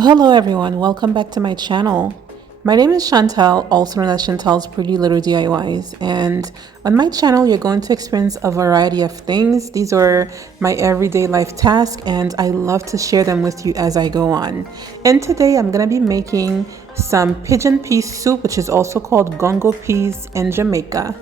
Hello everyone, welcome back to my channel. My name is Chantal, also known as Chantal's Pretty Little DIYs, and on my channel you're going to experience a variety of things. These are my everyday life tasks and I love to share them with you as I go on. And today I'm going to be making some pigeon pea soup, which is also called Gungo peas in Jamaica.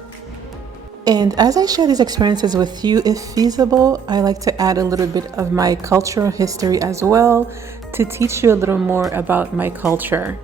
And as I share these experiences with you, if feasible, I like to add a little bit of my cultural history as well to teach you a little more about my culture.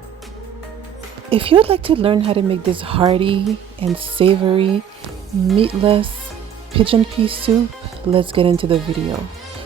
If you would like to learn how to make this hearty and savory, meatless pigeon pea soup, let's get into the video.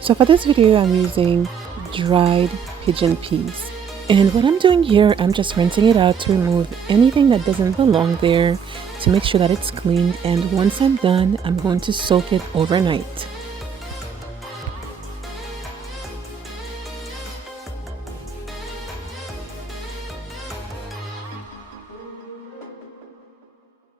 So for this video, I'm using dried pigeon peas. And what I'm doing here, I'm just rinsing it out to remove anything that doesn't belong there, to make sure that it's clean. And once I'm done, I'm going to soak it overnight.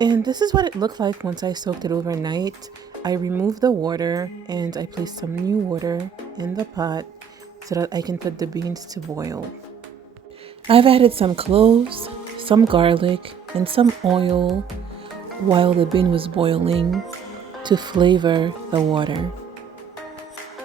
And this is what it looked like once I soaked it overnight. I removed the water and I placed some new water in the pot so that I can put the beans to boil. I've added some cloves, some garlic, and some oil while the bean was boiling to flavor the water.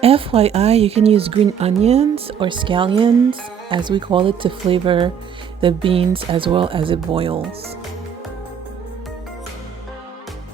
FYI, you can use green onions or scallions, as we call it, to flavor the beans as well as it boils.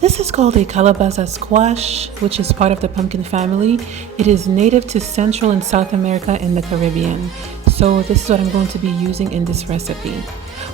This is called a calabaza squash, which is part of the pumpkin family. It is native to Central and South America and the Caribbean. So this is what I'm going to be using in this recipe.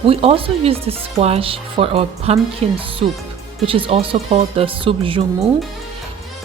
We also use the squash for our pumpkin soup, which is also called the soup Joumou.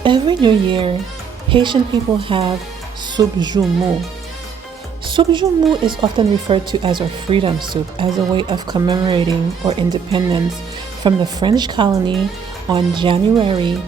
Every New Year, Haitian people have soup Joumou. Soup Joumou is often referred to as our freedom soup, as a way of commemorating our independence from the French colony on January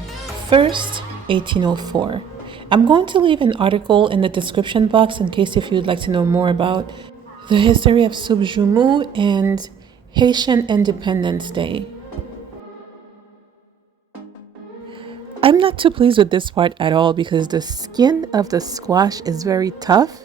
1st, 1804. I'm going to leave an article in the description box in case if you'd like to know more about the history of soup Joumou and Haitian Independence Day. I'm not too pleased with this part at all because the skin of the squash is very tough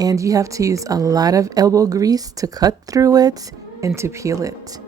and you have to use a lot of elbow grease to cut through it and to peel it.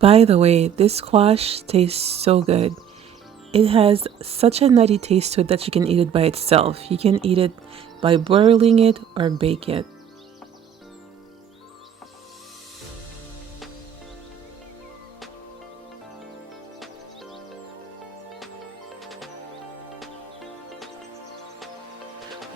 By the way, this squash tastes so good. It has such a nutty taste to it that you can eat it by itself. You can eat it by boiling it or bake it.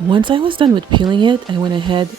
Once I was done with peeling it, I went ahead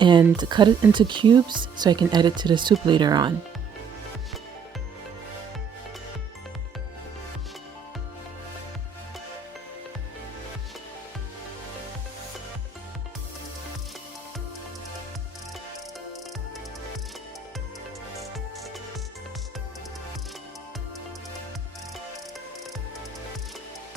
and cut it into cubes so I can add it to the soup later on.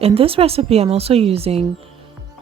In this recipe, I'm also using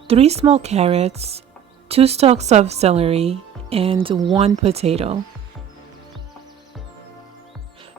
3 small carrots, 2 stalks of celery, and 1 potato.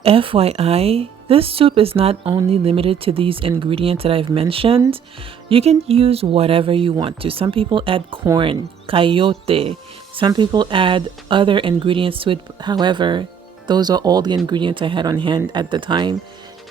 FYI, this soup is not only limited to these ingredients that I've mentioned. You can use whatever you want to. Some people add corn, coyote. Some people add other ingredients to it. However, those are all the ingredients I had on hand at the time,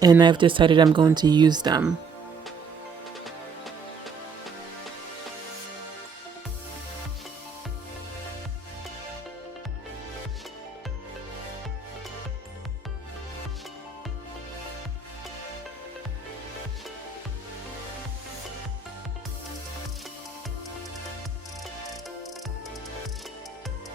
and I've decided I'm going to use them.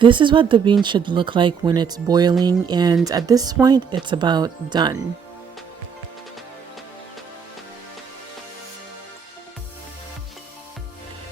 This is what the bean should look like when it's boiling, and at this point it's about done.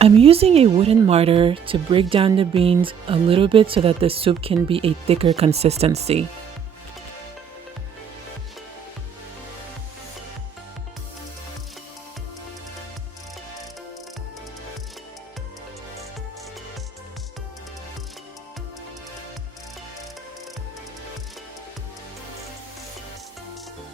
I'm using a wooden mortar to break down the beans a little bit so that the soup can be a thicker consistency.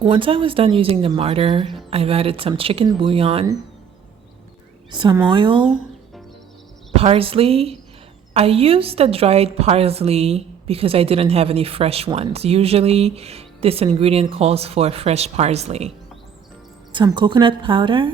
Once I was done using the mortar, I've added some chicken bouillon, some oil, parsley. I used the dried parsley because I didn't have any fresh ones. Usually this ingredient calls for fresh parsley. Some coconut powder.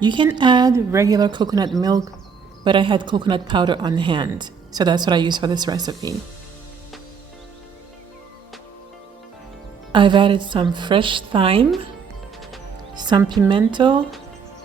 You can add regular coconut milk, but I had coconut powder on hand, so that's what I use for this recipe. I've added some fresh thyme, some pimento,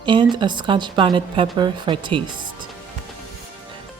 and a scotch bonnet pepper for taste.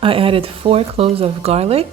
I added 4 cloves of garlic,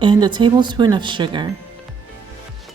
and a tablespoon of sugar.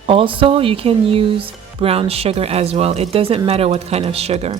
Also, you can use brown sugar as well. It doesn't matter what kind of sugar.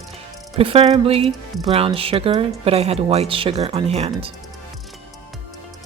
Preferably brown sugar, but I had white sugar on hand.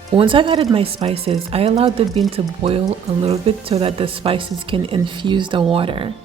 Once I've added my spices, I allowed the bean to boil a little bit so that the spices can infuse the water.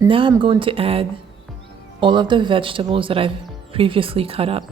Now I'm going to add all of the vegetables that I've previously cut up.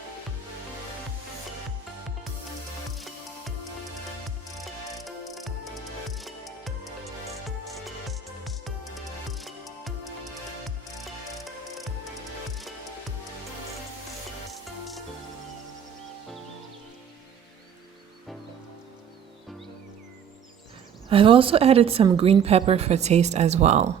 I've also added some green pepper for taste as well.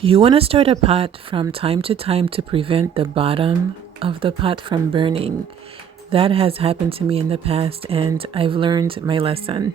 You want to stir the pot from time to time to prevent the bottom of the pot from burning. That has happened to me in the past and I've learned my lesson.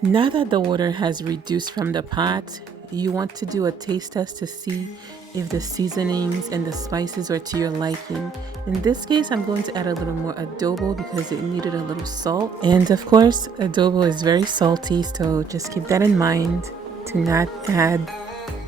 Now that the water has reduced from the pot, you want to do a taste test to see if the seasonings and the spices are to your liking. In this case, I'm going to add a little more adobo because it needed a little salt. And of course, adobo is very salty, so just keep that in mind to not add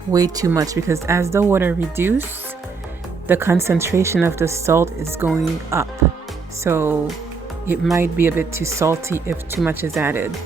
way too much, because as the water reduces, the concentration of the salt is going up. So it might be a bit too salty if too much is added.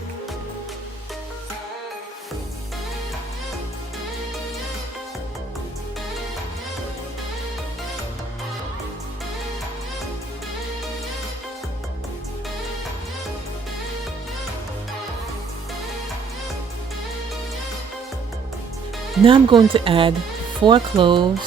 Now I'm going to add 4 cloves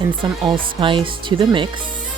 and some allspice to the mix.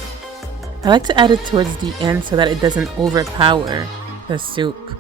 I like to add it towards the end so that it doesn't overpower the soup.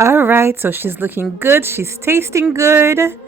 Alright, so she's looking good, she's tasting good.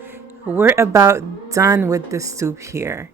We're about done with the soup here.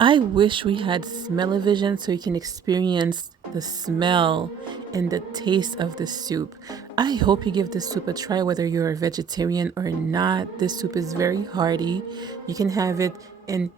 I wish we had smell-o-vision so you can experience the smell and the taste of the soup. I hope you give this soup a try whether you're a vegetarian or not. This soup is very hearty. You can have it in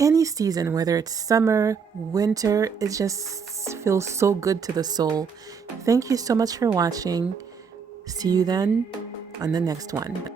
any season, whether it's summer, winter. It just feels so good to the soul. Thank you so much for watching. See you then on the next one.